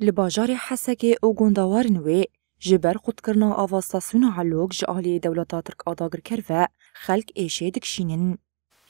لباجار حسكي او گوندوارن وی جبر خود کرنا آوا ستاسیون علوک جالی دولتا ترک آداگر کروا خلق ایشه دکشینن.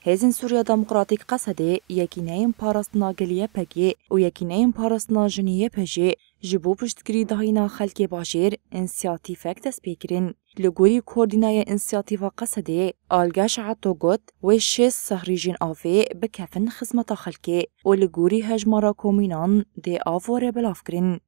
هزین سوریا دموکراتیک قصده یکینهیم پاراستنا گلیه پکی و یکینهیم پاراستنا جنیه پجی جبو پشتگری دهینا خلق باشیر انسیاتیفک دست پیکرین. لگوری کوردینای انسیاتیفا قصده آلگاش عطو گوت و 6 سهریجین آفه بکفن خزمتا خلقی و لگوری هجمارا کومینان دی آفوره بلاف کرن.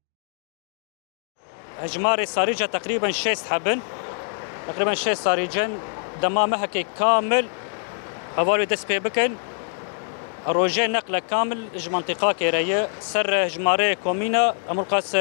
هجمار ساريجة تقريبا 6 حبن تقريبا 6 ساريجن دمامها كي كامل هوالي دس بيبكن روجي نقله كامل اج منطقه كيريه سر هجماري كومينا امرقاس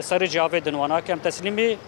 ساريجي افي دنوانا كم تسليمي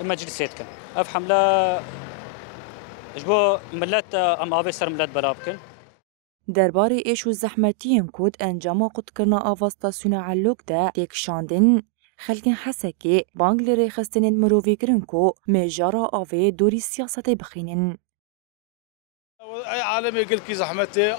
مجلسيت كان اف حمله اجبو ملت ام افي سر ملت بلابكن درباره ایشو زحمتین کود انجام قد کرنا آواستاسیون علوک ده تکشاندن خلقین حسکی بانگ لری خستنین مرووی کرن کو مجارا آوه دوری سیاست بخینن. أي عالمي قلت كي زحمتي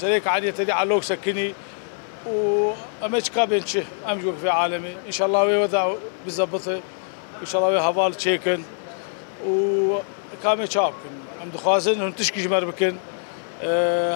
شريك عالية تدي علوك سكني وأمش كابين شيء أمجوك في عالمي إن شاء الله ويودع بزبطه إن شاء الله ويهبال تشيكن وكامي شابكن أم دخازن هم تشكي جمر بكن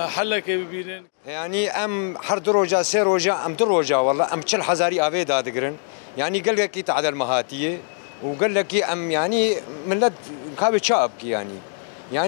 حلك ببينن يعني أم حر دروجة سير روجة أم دروجة والله أم كل حزاري أبي دادقرن يعني قال لك كي تعدل مهاتية وقال لك أم يعني ملت كابي شابك يعني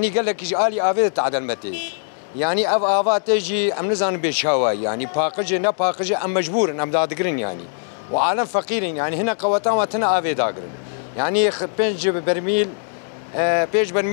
قال لك جالي آفيد تعدل متي يعني آفات تجي أم نزان بشهوة يعني باقجة نا باقجة أم مجبور أم دادقرن يعني وعالم فقيرين يعني هنا قوتان وتنا آفيد داقرن يعني بيج برميل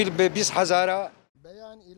ب 20,000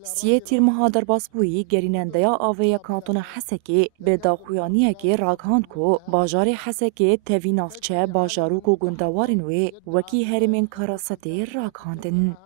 سیه تیر مهادر باسبویی گریننده آوه کانتون حسکی به داخویانیه که راگهاند کو باجار حسکی تاوی نافچه باجاروک و گندوارن وکی هرمین کاراسته راگهاندن.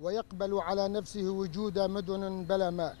ويقبل على نفسه وجود مدن بلا ماء.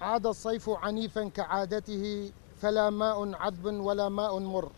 عاد الصيف عنيفا كعادته فلا ماء عذب ولا ماء مر،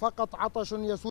فقط عطش يسود